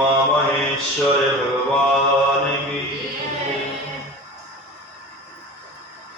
उमा महेश्वर भगवान की,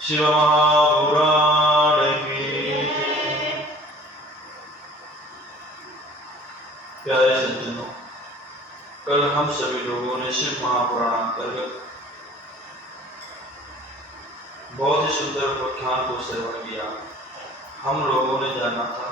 शिव महापुराण की। प्यारे सज्जनों, कल हम सभी लोगों ने शिव महापुराण अंतर्गत बहुत ही सुंदर व्याख्यान को सेवन किया। हम लोगों ने जाना था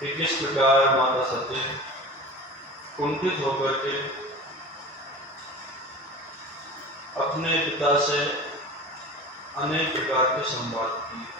कि किस प्रकार माता सती कुंठित होकर के अपने पिता से अनेक प्रकार के संवाद किए।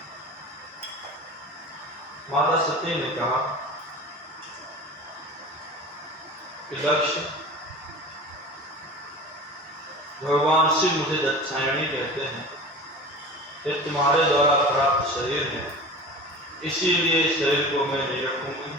माता सती ने कहा कि लक्ष्य, भगवान शिव मुझे दक्षायणी कहते हैं, ये तुम्हारे द्वारा प्राप्त शरीर है, इसीलिए इस शरीर को मैं नहीं रखूंगी।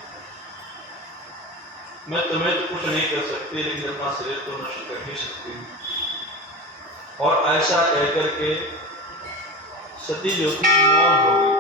मैं तुम्हें तो कुछ नहीं कर सकती, लेकिन अपना शरीर तो नष्ट कर ही सकती हूँ। और ऐसा कहकर के सती जो थी मौन हो गई।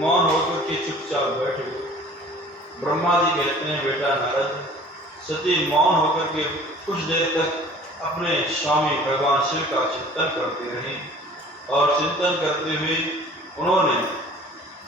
मौन होकर के चुपचाप बैठ गई। ब्रह्मा जी कहते हैं, बेटा नारद, सती मौन होकर के कुछ देर तक अपने स्वामी भगवान शिव का चिंतन करती रही। और चिंतन करते हुए उन्होंने,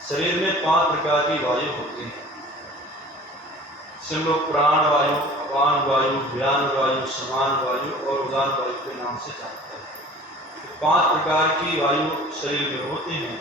शरीर में 5 प्रकार की वायु होती है। सिमलोग प्राण वायु, अपान वायु, व्यान वायु, समान वायु और उदान वायु के नाम से जानते हैं। 5 प्रकार की वायु शरीर में होती हैं।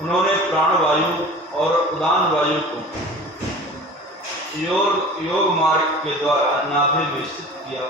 उन्होंने प्राण वायु और उदान वायु को योग मार्ग के द्वारा नाभि में स्थित किया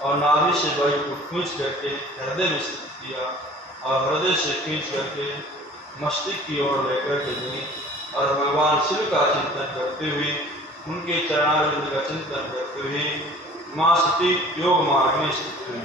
और नाभि से वायु को खींच करके हृदय में स्थित किया और हृदय से खींच करके मस्तिष्क की ओर लेकर के गई। और भगवान शिव का चिंतन करते हुए, उनके चरणारविंद का चिंतन करते हुए मां सती योग मार्ग में स्थित हुई।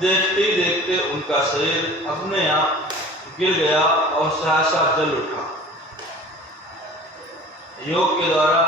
देखते ही देखते उनका शरीर अपने आप गिर गया और सहसा जल उठा। योग के द्वारा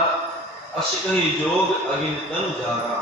असिकहि जोग अग्नि तनु जारा।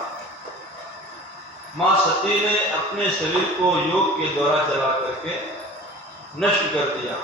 मां सती ने अपने शरीर को योग के द्वारा जला करके नष्ट कर दिया।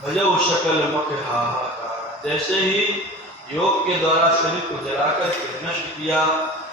भजौ सकल मुख हाहाकार। जैसे ही योग के द्वारा शरीर को जला करके नष्ट किया,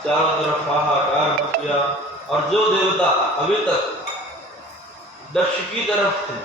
चारों तरफ हाहाकार मच गया। और जो देवता अभी तक दक्ष की तरफ थे,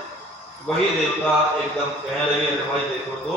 वही देवता एकदम कहने लगे, अरे भाई देखो तो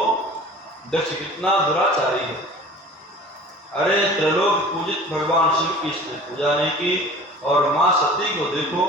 दक्ष कितना दुराचारी है। अरे त्रिलोक पूजित भगवान शिव की इसने पूजा नहीं की। और मां सती को देखो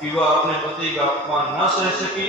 कि वह अपने पति का अपमान न सह सकी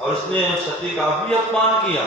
और उसने सती का भी अपमान किया।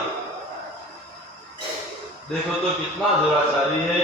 देखो तो कितना दुराचारी है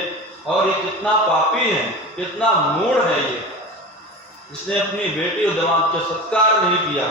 और ये कितना पापी है, कितना मूढ़ है ये, इसने अपनी बेटी और दामाद का सत्कार नहीं किया।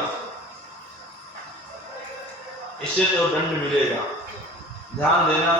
इसे तो दंड मिलेगा। ध्यान देना,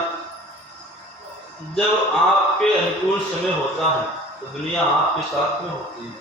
जब आपके अनुकूल समय होता है तो दुनिया आपके साथ में होती है,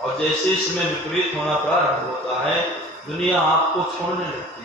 और जैसे समय विपरीत होना प्रारंभ होता है, दुनिया आपको छोड़ने लगती है।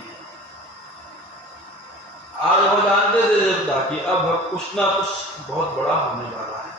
आज वो जानते थे देवता कि अब कुछ ना कुछ बहुत बड़ा होने वाला है।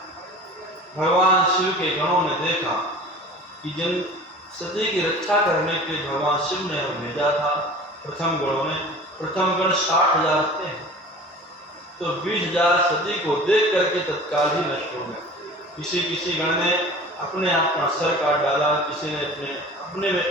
भगवान शिव के गणों ने देखा कि जिन सती की रक्षा करने के लिए भगवान शिव ने भेजा था, प्रथम गणों ने, प्रथम गण 60,000 थे, तो 20,000 सती को देख करके तत्काल ही नष्ट हो गए। किसी गण ने अपने आप का सर काट डाला, किसी ने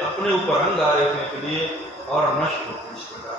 अपने ऊपर अंगार रखने के लिए, और नष्ट हो गए। इस प्रकार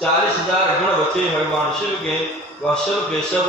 40,000 गण बचे भगवान शिव के, वह सब के सब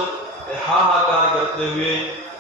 हाहाकार करते हुए,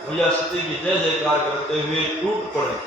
मैया सती की जय जयकार करते हुए टूट पड़े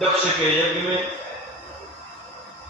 दक्ष के यज्ञ में।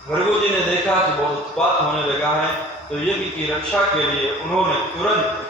भृगु जी ने देखा कि बहुत उत्पात होने लगा है, तो यज्ञ की रक्षा के लिए उन्होंने तुरंत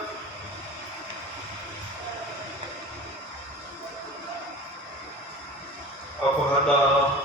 अपहता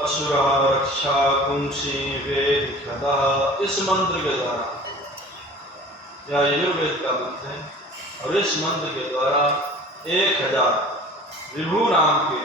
असुरा रक्षा पुंसी वेद खदा, इस मंत्र के द्वारा, यह यजुर्वेद का मंत्र है, और इस मंत्र के द्वारा 1000 विभु नाम के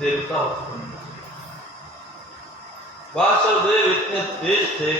देवता उत्पन्न हुए। वासुदेव इतने तेज थे,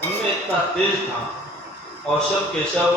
उनमें इतना तेज था, और सब के सब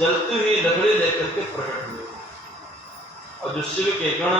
जलती हुई लकड़ी लेकर के प्रकट हुए। और जो शिव के गण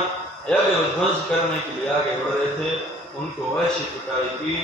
यज्ञ विध्वंस करने के लिए आगे बढ़ रहे थे, उनको ऐसी पिटाई की,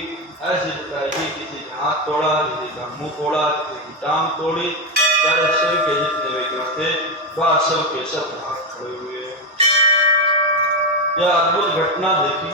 किसी का हाथ तोड़ा, किसी का मुंह तोड़ा, किसी की टांग तोड़ी। सारे शिव के जितने विग्रह थे वह सब के सब भाग खड़े हुए। यह अद्भुत घटना देखी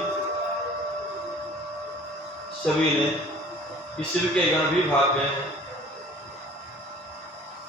सभी ने कि शिव के गण भी भाग गए हैं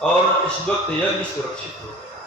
और इस वक्त यज्ञ सुरक्षित हो गया।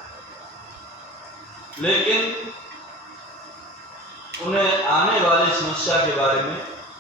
लेकिन उन्हें आने वाली समस्या के बारे में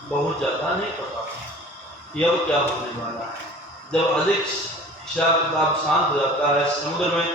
बहुत ज्यादा नहीं पता कि अब क्या होने वाला है। जब अधिक हिसाब किताब शांत हो जाता है, समुद्र में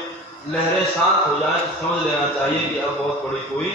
लहरें शांत हो जाए तो समझ लेना चाहिए कि अब बहुत बड़ी कोई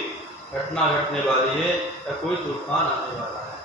घटना घटने वाली है या कोई तूफान आने वाला है।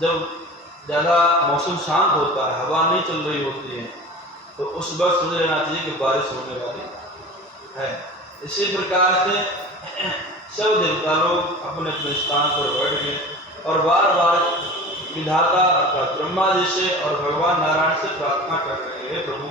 जब ज्यादा मौसम शांत होता है, हवा नहीं चल रही होती है, तो उस वक्त समझ लेना चाहिए कि बारिश होने वाली है। इसी प्रकार से सब देवता लोग अपने अपने स्थान पर बैठ गए और बार बार विधाता अर्थात ब्रह्मा जी से और भगवान नारायण से प्रार्थना कर रहे हैं, प्रभु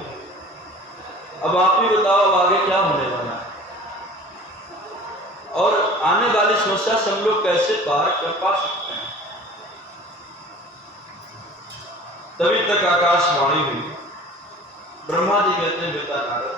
अब आप ही बताओ अब आगे क्या होने वाला है और आने वाली समस्या से हम लोग कैसे पार कर पा सकते हैं। तभी तक आकाशवाणी हुई। ब्रह्मा जी कहते हैं बेटा नारद,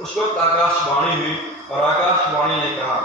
उस वक्त आकाशवाणी हुई और आकाशवाणी ने कहा,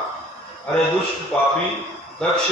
अरे दुष्ट पापी दक्ष,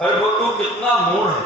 अरे वो तू कितना मूढ़ है,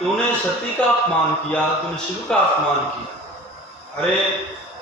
तूने सती का अपमान किया, तूने शिव का अपमान किया। अरे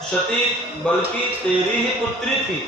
सती बल्कि तेरी ही पुत्री थी।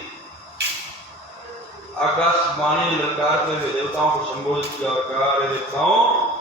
आकाशवाणी ने ललकारते हुए देवताओं को संबोधित किया और कहा, अरे देवताओं,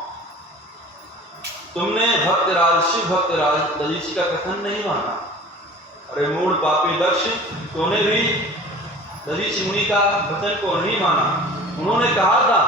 तुमने भक्तराज शिव भक्तराज दधीचि का कथन नहीं माना। अरे मूढ़ पापी दक्ष, तूने भी दधीचि मुनि का वचन को नहीं माना। उन्होंने कहा था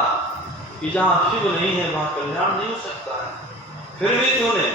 कि जहाँ शिव नहीं है वहाँ कल्याण नहीं हो सकता है, फिर भी तूने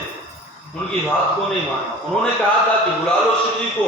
उनकी बात को नहीं माना। उन्होंने कहा था कि बुला लो शिव जी को,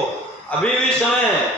अभी भी समय है,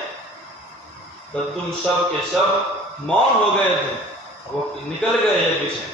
तब तुम सब के सब मौन हो गए थे, वो निकल गए यज्ञ से।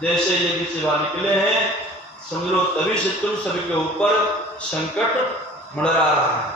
जैसे यज्ञ से वह निकले हैं, समझ लो तभी से तुम सभी के ऊपर संकट मंडरा रहा है।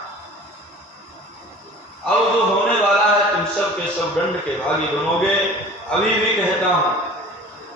अब जो होने वाला है तुम सब के सब दंड के भागी बनोगे। अभी भी कहता हूं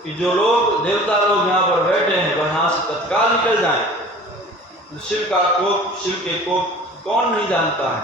कि जो लोग देवता लोग यहाँ पर बैठे हैं वह यहाँ से तत्काल निकल जाएं। शिव का कोप, शिव के कोप कौन नहीं जानता है,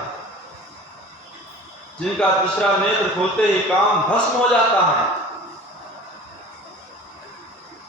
जिनका तीसरा नेत्र खोलते ही काम भस्म हो जाता है,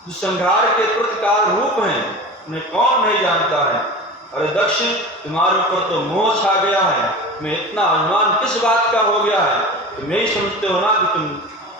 जो संहार के प्रतिकार रूप हैं, उन्हें कौन नहीं जानता है। अरे दक्ष, तुम्हारे ऊपर तो मोह छा गया है, मैं इतना अभिमान किस बात का हो गया है, तुम यही समझते हो ना कि तुम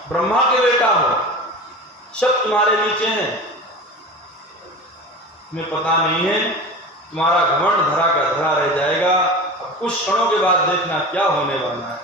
ब्रह्मा के बेटा हो, सब तुम्हारे नीचे हैं। तुम्हें पता नहीं है तुम्हारा घमंड धरा का धरा रह जाएगा। अब कुछ क्षणों के बाद देखना क्या होने वाला है।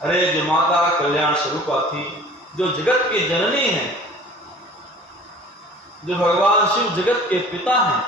अरे जो माता कल्याण स्वरूपा थी, जो जगत की जननी है, जो भगवान शिव जगत के पिता हैं,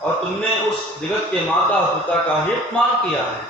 और तुमने उस जगत के माता और पिता का ही अपमान किया है।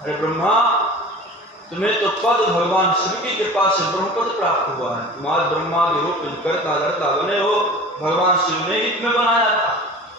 अरे ब्रह्मा, तुम्हें तो पद भगवान शिव की कृपा से ब्रह्मपद प्राप्त हुआ है। तुम आज ब्रह्मा के रूप में करता धरता बने हो, भगवान शिव ने ही तुम्हें बनाया था,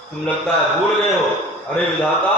तुम लगता है भूल गए हो। अरे विधाता,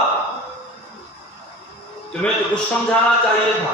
तुम्हें तो कुछ समझाना चाहिए था।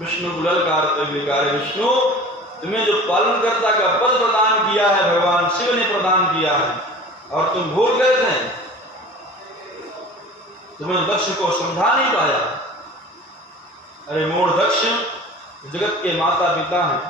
विष्णु को ललकारते हुए कहा, विष्णु, तुम्हें जो पालन कर्ता का पद प्रदान किया है भगवान शिव ने प्रदान किया है और तुम भूल गए थे, तुम्हें दक्ष को समझा नहीं पाया। अरे मूढ़ दक्ष, जगत के माता पिता हैं,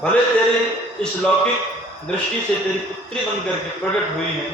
भले तेरे इस लौकिक दृष्टि से तेरी पुत्री बनकर के प्रकट हुई है,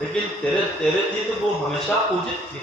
लेकिन तेरे थी तो वो हमेशा पूजित थी।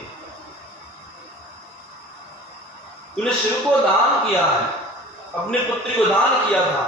तूने शिव को दान किया है, अपनी पुत्री को दान किया था।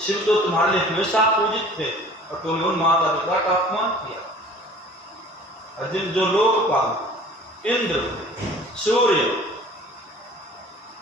शिव तो तुम्हारे लिए हमेशा पूजित थे और तुमने उन माता पिता का अपमान किया। जिन जो लोकपाल, इंद्र, सूर्य,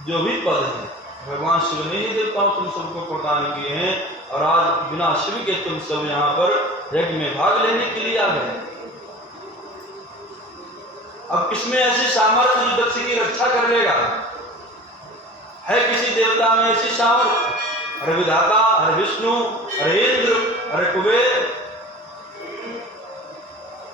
जो भी पद है, भगवान शिव ने ही देवताओं तुम सबको प्रदान किए हैं और आज बिना शिव के तुम सब यहाँ पर यज्ञ में भाग लेने के लिए आ गए। अब किसमें ऐसी सामर्थ्य जो दक्ष की रक्षा कर लेगा? है किसी देवता में ऐसी सामर्थ्य? अरे विधाता, अरे विष्णु, अरे इंद्र, अरे कुबेर,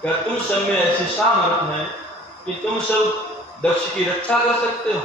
क्या तुम सब में ऐसी सामर्थ्य है कि तुम सब दक्ष की रक्षा कर सकते हो?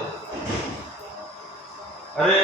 अरे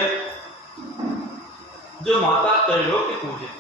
जो माता त्रैलोक्य पूजित है,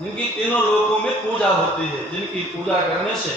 जिनकी तीनों लोकों में पूजा होती है, जिनकी पूजा करने से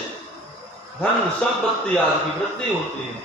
धन संपत्ति आदि की वृद्धि होती है,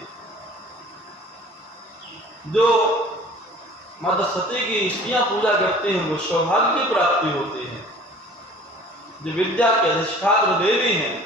जो माता सती की स्त्रियां पूजा करते हैं, वो सौभाग्य की प्राप्ति होती है। जो विद्या के अधिष्ठात्र देवी हैं,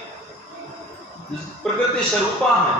प्रकृति स्वरूपा है,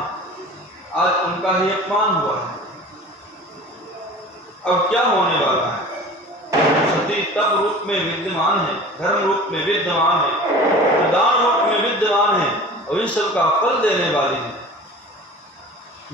आज उनका ही अपमान हुआ है। अब क्या होने वाला है? सती तप रूप में विद्यमान है, धर्म रूप में विद्यमान है, दान रूप में विद्यमान है और इन सब का फल देने वाली है।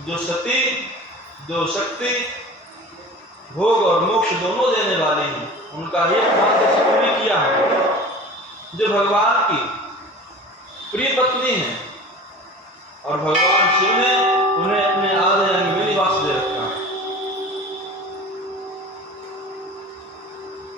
जो सती, जो शक्ति भोग और मोक्ष दोनों देने वाली है, उनका ही अपमान दक्ष ने किया है। जो भगवान की प्रिय पत्नी है और भगवान शिव ने उन्हें अपने आदि अंग में निवास दे रखा है।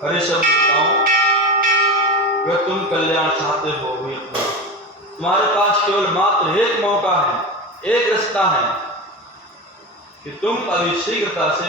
अरे सब बताओ, अगर तुम कल्याण चाहते हो भी अपना, तुम्हारे पास केवल मात्र एक मौका है, एक रास्ता है कि तुम अभी शीघ्रता से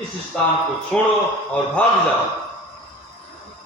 इस स्थान को छोड़ो और भाग जाओ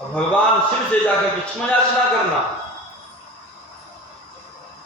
और भगवान शिव से जाकर क्षमा याचना करना।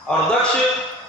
और दक्ष,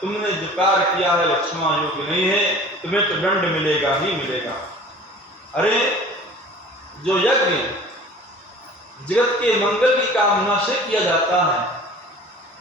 तुमने जो कार्य किया है वह क्षमा योग्य नहीं है, तुम्हें तो दंड मिलेगा ही मिलेगा। अरे जो यज्ञ जगत के मंगल की कामना से किया जाता है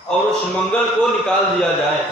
और उस मंगल को निकाल दिया जाए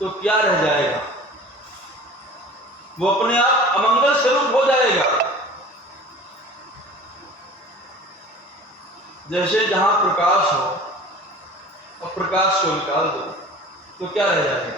तो क्या रह जाएगा? वो अपने आप अमंगल स्वरूप हो जाएगा। जैसे जहां प्रकाश हो और प्रकाश को निकाल दो तो क्या रह जाएगा?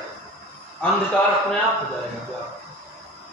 अंधकार अपने आप हो जाएगा। क्या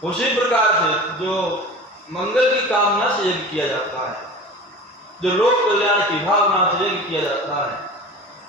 उसी प्रकार से जो मंगल की कामना से यज्ञ किया जाता है, जो लोक कल्याण की भावना से यज्ञ किया जाता है,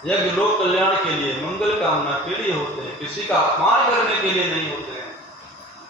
यज्ञ लोक कल्याण के लिए, मंगल कामना के लिए होते हैं, किसी का अपमान करने के लिए नहीं होते हैं।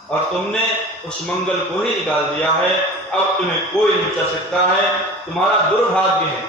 और तुमने उस मंगल को ही निकाल दिया है। अब तुम्हें कोई नहीं बचा सकता है। तुम्हारा दुर्भाग्य है,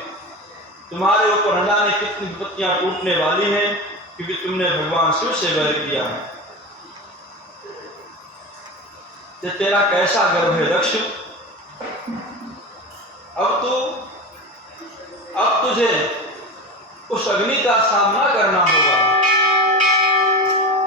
तुम्हारे ऊपर न जाने कितनी विपत्तियां टूटने वाली हैं, क्योंकि तुमने भगवान शिव से वैर किया है। तेरा कैसा गर्व है दक्ष? अब तुझे उस अग्नि का सामना करना होगा।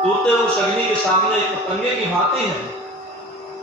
तू तो उस अग्नि के सामने एक पतंगे की भांति है,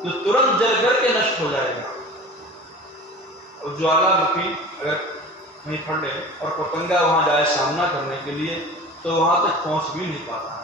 जो तुरंत जल करके नष्ट हो जाएगा। और ज्वालामुखी अगर कहीं फटे और पतंगा वहां जाए सामना करने के लिए तो वहां तक पहुंच भी नहीं पाता है।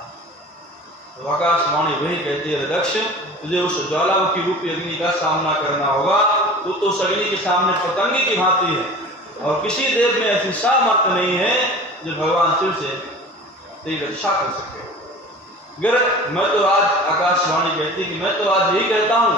तो आकाशवाणी वही कहती है, दक्ष तुझे उस ज्वालामुखी रूपी अग्नि का सामना करना होगा। तू तो उस अग्नि के सामने पतंगे की भांति है और किसी देव में ऐसी सामर्थ्य नहीं है जो भगवान शिव से तेरी रक्षा कर सके। अगर मैं तो आज आकाशवाणी कहती कि मैं तो आज यही कहता हूं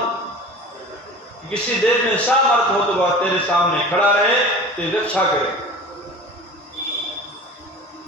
कि किसी देव में सामर्थ्य हो तो वह तेरे सामने खड़ा रहे, तेरी रक्षा करे।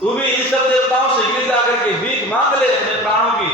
तू भी इन सब देवताओं से गिर जाकर के भीख मांग ले अपने प्राणों की,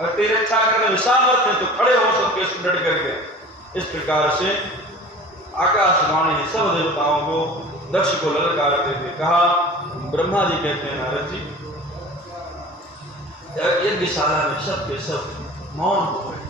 और तेरी रक्षा करने में सामर्थ्य तो खड़े हो सबके डट करके। इस प्रकार से आकाशवाणी ने सब देवताओं को दक्ष को ललकारते हुए कहा। ब्रह्मा जी कहते हैं, नारद जी यज्ञशाला में सब के सब मौन हो गए,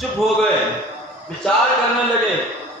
चुप हो गए, विचार करने लगे,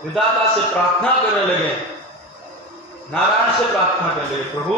विधाता से प्रार्थना करने लगे, नारायण से प्रार्थना करने लगे, प्रभु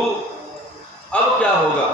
अब क्या होगा?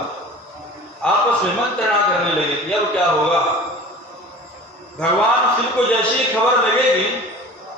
आपस में मंत्रणा करने लगे कि अब क्या होगा। भगवान शिव को जैसी खबर लगेगी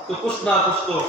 तो कुछ ना कुछ तो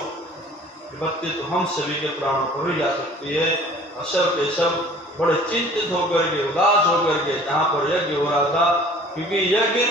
विपत्ति तो हम सभी के प्राणों पर ही जा सकती है। और सब के सब बड़े चिंतित होकर के, उदास होकर के जहाँ पर यज्ञ हो रहा था, क्योंकि यज्ञ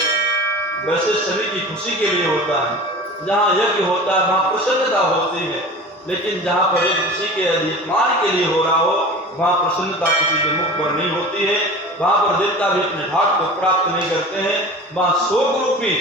वैसे सभी की खुशी के लिए होता है, जहाँ यज्ञ होता है वहाँ प्रसन्नता होती है, लेकिन जहाँ पर किसी के अपमान के लिए हो रहा हो वहाँ प्रसन्नता किसी के मुख पर नहीं होती है। वहाँ पर देवता भी अपने भाग को प्राप्त नहीं करते हैं, वहाँ शोक रूपी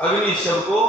अग्नि सबको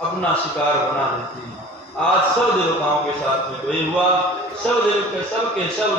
अपना शिकार बना देती है। आज सब देवताओं के साथ में वही हुआ। सब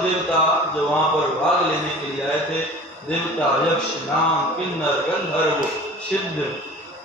देवता जो वहां पर भाग लेने के लिए आए थे, देवता, यक्ष, नाग, किन्नर, गंधर्व, सिद्ध,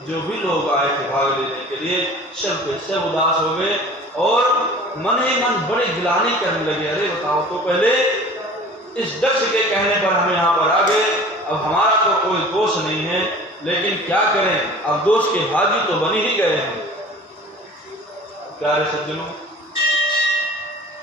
जो भी लोग आए थे भाग लेने के लिए, सब के सब उदास हो गए और मन ही मन बड़ी गिलानी करने लगे। अरे बताओ तो पहले इस दक्ष के कहने पर हम यहाँ पर आ गए। अब हमारा तो कोई दोष नहीं है, लेकिन क्या करें, अब दोष के भागी तो बन ही गए हैं। प्यारे सज्जनों,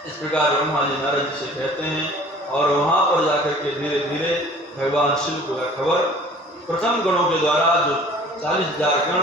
इस प्रकार ब्रह्मा जी नारद जी से कहते हैं और वहां पर जाकर के धीरे धीरे भगवान शिव को यह खबर प्रथम गणों के द्वारा जो 40,000 गण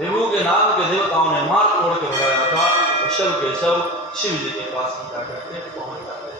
विभु के नाम के देवताओं ने मार तोड़ के भगाया था, वो सब के सब शिव जी के पास जाकर के पहुंच जाते हैं।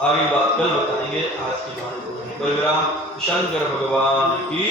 आगे बात कल बताएंगे। आज की वाणी को यहीं पर विराम। शंकर भगवान की